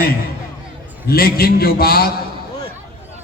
माने, लेकिन जो बात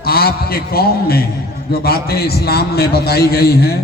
आपके कौम में, जो बातें इस्लाम में बताई गई हैं,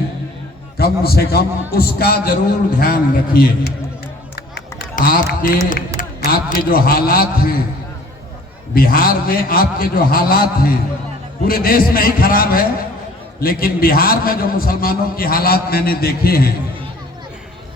कम से कम उसका जरूर ध्यान रखिए। आपके जो हालात हैं बिहार में, आपके जो हालात हैं पूरे देश में ही खराब है, लेकिन बिहार में जो मुसलमानों की हालात मैंने देखे हैं,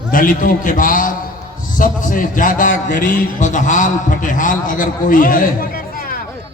दलितों के बाद सबसे ज्यादा गरीब, बदहाल, फटेहाल अगर कोई है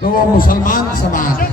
तो वो मुसलमान समाज है।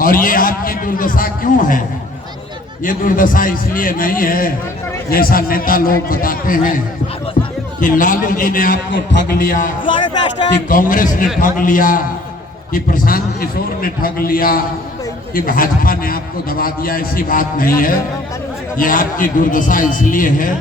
और ये आपकी दुर्दशा क्यों है? ये दुर्दशा इसलिए नहीं है जैसा नेता लोग बताते हैं कि लालू जी ने आपको ठग लिया, कि कांग्रेस ने ठग लिया, कि प्रशांत किशोर ने ठग लिया, कि भाजपा ने आपको दबा दिया। ऐसी बात नहीं है। ये आपकी दुर्दशा इसलिए है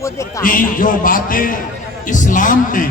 कि जो बातें इस्लाम में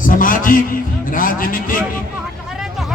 सामाजिक, राजनीतिक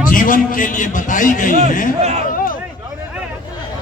जीवन के लिए बताई गई हैं,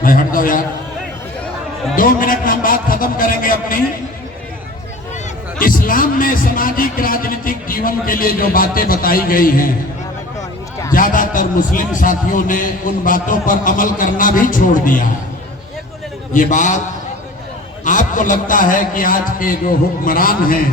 मैं हट जाओ यार, 2 मिनट में हम बात खत्म करेंगे अपनी। इस्लाम में सामाजिक, राजनीतिक जीवन के लिए जो बातें बताई गई हैं, ज्यादातर मुस्लिम साथियों ने उन बातों पर अमल करना भी छोड़ दिया। ये बात आपको लगता है कि आज के जो हुक्मरान हैं,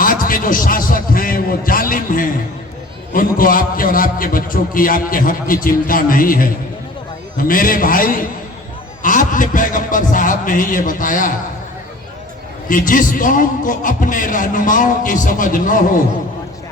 आज के जो शासक हैं वो जालिम हैं, उनको आपके और आपके बच्चों की, आपके हक की चिंता नहीं है। तो मेरे भाई, आपके पैगंबर साहब ने ही ये बताया कि जिस कौम को अपने रहनुमाओं की समझ न हो,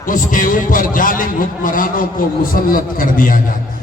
उसके ऊपर जालिम हुक्मरानों को मुसल्लत कर दिया जाता है।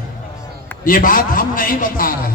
ये बात हम नहीं बता रहे,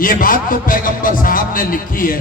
ये बात तो पैगंबर साहब ने लिखी है।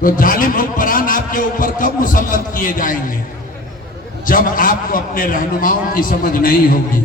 तो जालिम हुक्मरान आपके ऊपर कब मुसल्लत किए जाएंगे? जब आपको अपने रहनुमाओं की समझ नहीं होगी।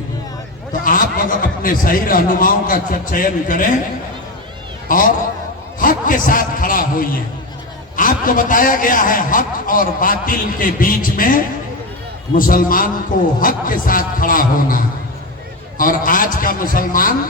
तो आप अगर अपने सही रहनुमाओं का चयन करें और हक के साथ खड़ा होइए। आपको बताया गया है हक और बातिल के बीच में मुसलमान को हक के साथ खड़ा होना। और आज का मुसलमान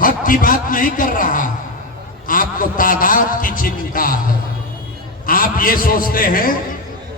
हक की बात नहीं कर रहा, आपको तादाद की चिंता है। आप ये सोचते हैं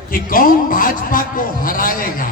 कि कौन भाजपा को हराएगा,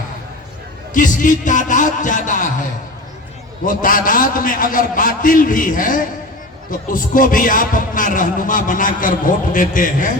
किसकी तादाद ज्यादा है। वो तादाद में अगर बातिल भी है तो उसको भी आप अपना रहनुमा बनाकर वोट देते हैं,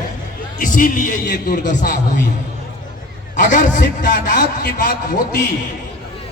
इसीलिए ये दुर्दशा हुई है। अगर सिर्फ तादाद की बात होती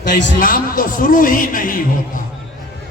तो इस्लाम तो शुरू ही नहीं होता।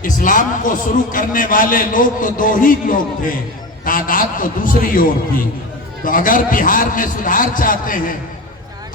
इस्लाम को शुरू करने वाले लोग तो 2 ही लोग थे, तादाद तो दूसरी ओर थी। तो अगर बिहार में सुधार चाहते हैं,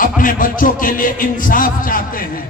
अपने बच्चों के लिए इंसाफ चाहते हैं,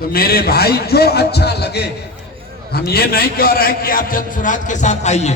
तो मेरे भाई जो अच्छा लगे, हम ये नहीं कह रहे कि आप जन स्वराज के साथ आइए,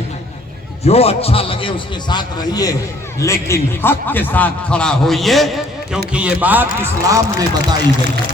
जो अच्छा लगे उसके साथ रहिए, लेकिन हक के साथ खड़ा होइए, क्योंकि ये बात इस्लाम में बताई गई है।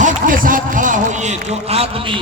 हक के साथ खड़ा होइए। जो आदमी,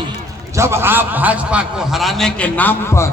जब आप भाजपा को हराने के नाम पर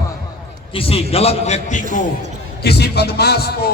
किसी गलत व्यक्ति को, किसी बदमाश को,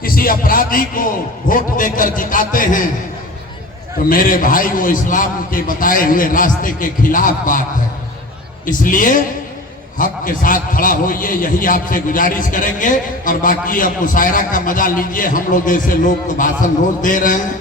किसी अपराधी को वोट देकर जिताते हैं, तो मेरे भाई वो इस्लाम के बताए हुए रास्ते के खिलाफ बात है। इसलिए हक के साथ खड़ा होइए, यही आपसे गुजारिश करेंगे। और बाकी अब मुशायरा का मजा लीजिए। हम लोग जैसे लोग तो भाषण रोज दे रहे हैं,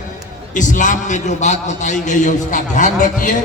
इस्लाम में जो बात बताई गई है उसका ध्यान रखिए।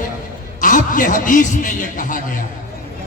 आपके हदीस में ये कहा गया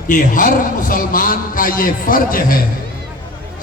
कि हर मुसलमान का ये फर्ज है,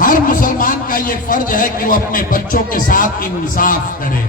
हर मुसलमान का ये फर्ज है कि वो अपने बच्चों के साथ इंसाफ करे।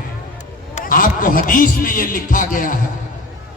आपको हदीस में ये लिखा गया है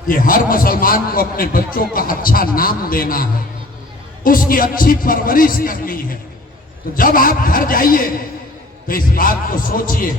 कि हर मुसलमान को अपने बच्चों का अच्छा नाम देना है, उसकी अच्छी परवरिश करनी है। तो जब आप घर जाइए तो इस बात को सोचिए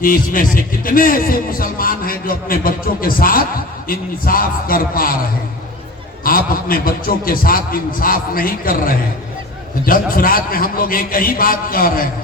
कि इसमें से कितने ऐसे मुसलमान हैं जो अपने बच्चों के साथ इंसाफ कर पा रहे हैं। आप अपने बच्चों के साथ इंसाफ नहीं कर रहे हैं। तो जन स्वराज में हम लोग एक ही बात कह रहे हैं,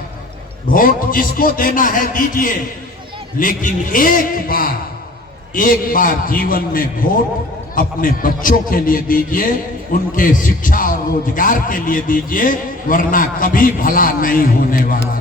वोट जिसको देना है दीजिए, लेकिन एक बार जीवन में वोट अपने बच्चों के लिए दीजिए, उनके शिक्षा और रोजगार के लिए दीजिए, वरना कभी भला नहीं होने वाला,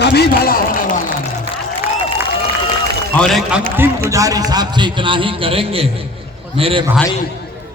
कभी भला होने वाला नहीं। और एक अंतिम गुजारिश आपसे इतना ही करेंगे मेरे भाई,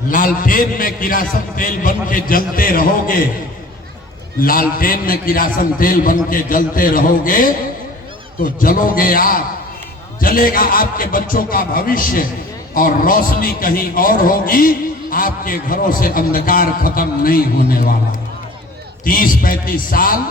लालटेन में किरासन तेल बन के जलते रहोगे, लालटेन में किरासन तेल बन के जलते रहोगे तो जलोगे आप, जलेगा आपके बच्चों का भविष्य और रोशनी कहीं और होगी। आपके घरों से अंधकार खत्म नहीं होने वाला। 30-35 साल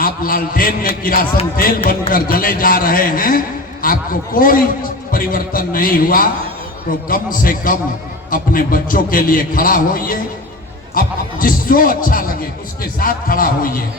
आप लालटेन में किरासन तेल बनकर जले जा रहे हैं, आपको कोई परिवर्तन नहीं हुआ, तो कम से कम अपने बच्चों के लिए खड़ा होइए। अब जिसको अच्छा लगे उसके साथ खड़ा होइए,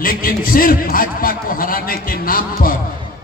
लेकिन सिर्फ भाजपा को हराने के नाम पर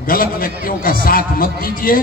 गलत व्यक्तियों का साथ मत दीजिए।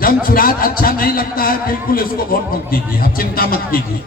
जमसुराज अच्छा नहीं लगता है, बिल्कुल इसको वोट मत दीजिए, आप चिंता मत कीजिए।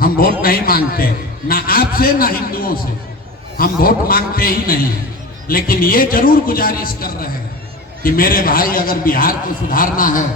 हम वोट नहीं मांगते, ना आपसे ना हिंदुओं से, हम वोट मांगते ही नहीं। लेकिन ये जरूर गुजारिश कर रहे हैं कि मेरे भाई, अगर बिहार को सुधारना है,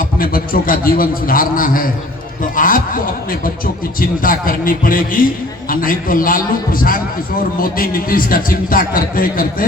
अपने बच्चों का जीवन सुधारना है, तो आपको अपने बच्चों की चिंता करनी पड़ेगी, और नहीं तो लालू प्रशांत किशोर मोदी नीतीश का चिंता करते करते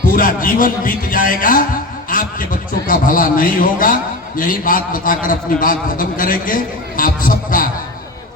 पूरा जीवन बीत जाएगा, आपके बच्चों का भला नहीं होगा। यही बात बताकर अपनी बात खत्म करेंगे। आप सबका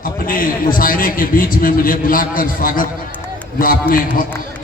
अपने मुशायरे के बीच में मुझे बुलाकर स्वागत, जो आपने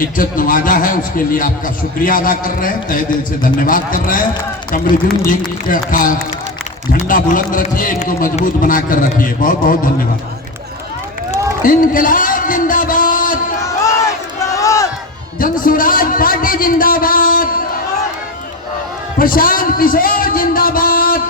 इज्जत नवाजा है, उसके लिए आपका शुक्रिया अदा कर रहे हैं, तहे दिल से धन्यवाद कर रहे हैं। कमरुद्दीन जी का झंडा बुलंद रखिए, इनको मजबूत बनाकर रखिए। बहुत बहुत धन्यवाद। इनकलाब जिंदाबाद, जमसुराज पार्टी जिंदाबाद, प्रशांत किशोर जिंदाबाद।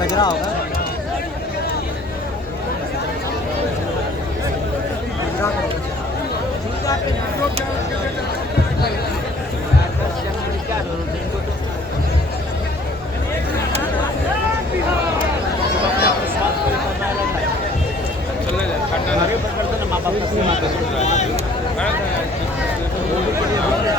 गजरा होगा।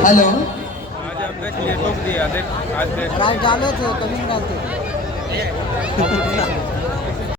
हेलो, आज आप देख लिए, ठोक दिया, देख आज देख डाले थे, कभी नहीं डालते।